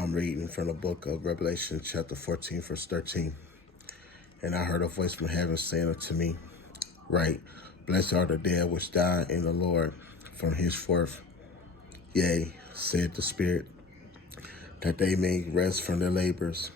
I'm reading from the book of Revelation, chapter 14, verse 13. And I heard a voice from heaven saying unto me, Write, blessed are the dead which die in the Lord from henceforth. Yea, said the Spirit, that they may rest from their labors,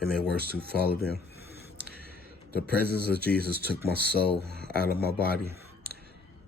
and their works to follow them. The presence of Jesus took my soul out of my body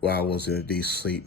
while I was in a deep sleep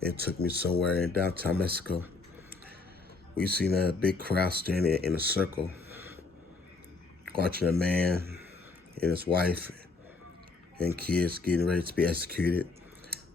and took me somewhere in downtown Mexico. We seen a big crowd standing in a circle, watching a man and his wife and kids getting ready to be executed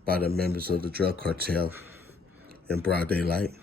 by the members of the drug cartel in broad daylight.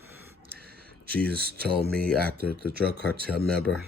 Jesus told me after the drug cartel member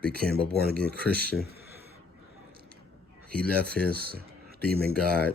became a born-again Christian, he left his demon god,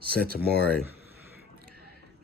Santa Maria,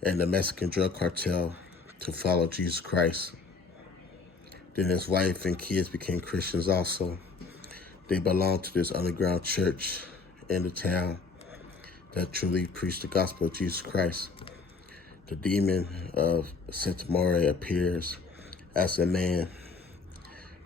and the Mexican drug cartel to follow Jesus Christ. Then his wife and kids became Christians also. They belonged to this underground church in the town that truly preached the gospel of Jesus Christ. The demon of Santa Maria appears as a man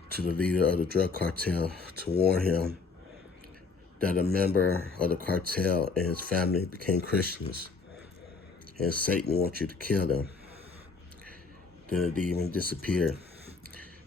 to the leader of the drug cartel to warn him that a member of the cartel and his family became Christians, and Satan wants you to kill them. Then the demon disappeared.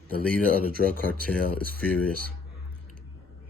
The leader of the drug cartel is furious.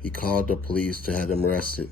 He called the police to have them arrested.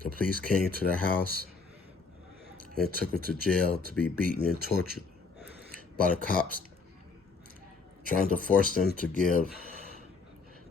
The police came to their house and took him to jail to be beaten and tortured by the cops, trying to force them to give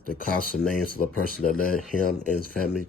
the cops the names of the person that led him and his family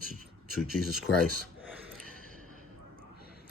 to Jesus Christ,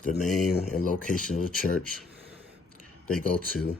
the name and location of the church they go to,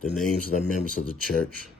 the names of the members of the church,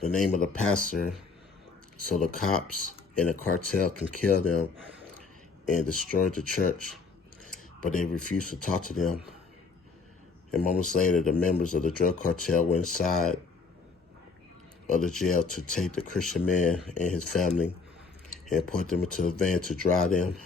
the name of the pastor, so the cops and the cartel can kill them and destroy the church. But they refused to talk to them. And moments later, the members of the drug cartel went inside of the jail to take the Christian man and his family and put them into a van to drive them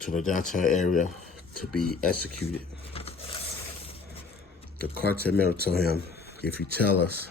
to the downtown area to be executed. The cartel member told him, if you tell us,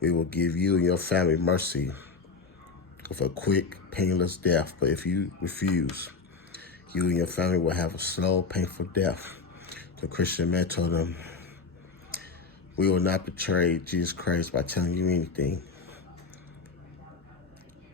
we will give you and your family mercy with a quick, painless death. But if you refuse, you and your family will have a slow, painful death. The Christian man told him, we will not betray Jesus Christ by telling you anything.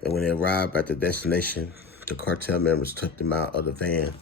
And when they arrived at the destination, the cartel members took them out of the van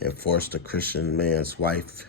and forced the Christian man's wife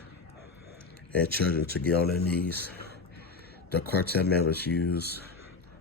and children to get on their knees. The cartel members used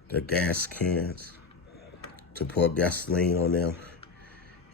the gas cans to pour gasoline on them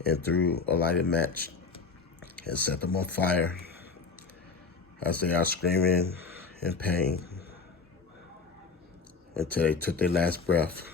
and threw a lighted match and set them on fire as they are screaming in pain until they took their last breath.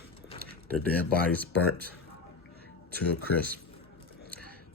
The dead bodies burnt to a crisp.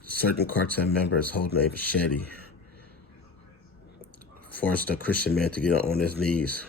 Certain cartel members holding a machete forced the Christian man to get on his knees.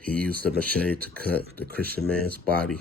He used the machete to cut the Christian man's body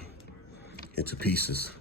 into pieces,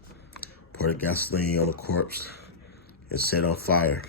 poured gasoline on the corpse, and set on fire.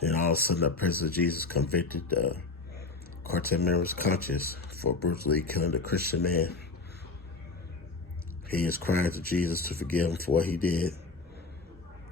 Then all of a sudden, the presence of Jesus convicted the cartel member's conscience for brutally killing the Christian man. He is crying to Jesus to forgive him for what he did.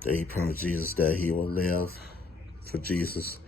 That he promised Jesus that he will live for Jesus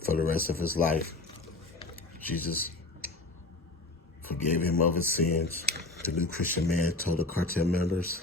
for the rest of his life. Jesus forgave him of his sins. The new Christian man told the cartel members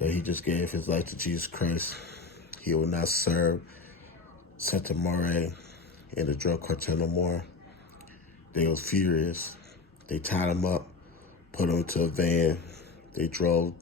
that he just gave his life to Jesus Christ. He will not serve Santa Maria and the drug cartel no more. They was furious. They tied him up, put him into a van. They drove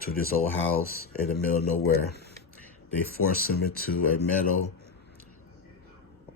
to this old house in the middle of nowhere. They forced him into a metal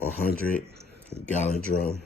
100-gallon drum.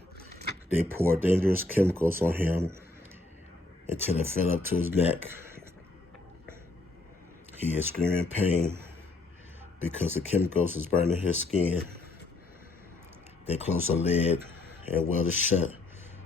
They poured dangerous chemicals on him until it fell up to his neck. He is screaming in pain because the chemicals is burning his skin. They closed the lid and welded it shut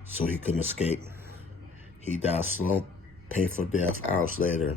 so he couldn't escape. He died a slow, painful death hours later.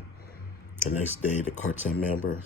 The next day, the cartel member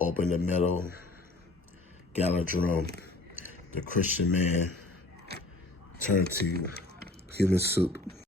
opened the metal gallon drum. the Christian man turned to human soup.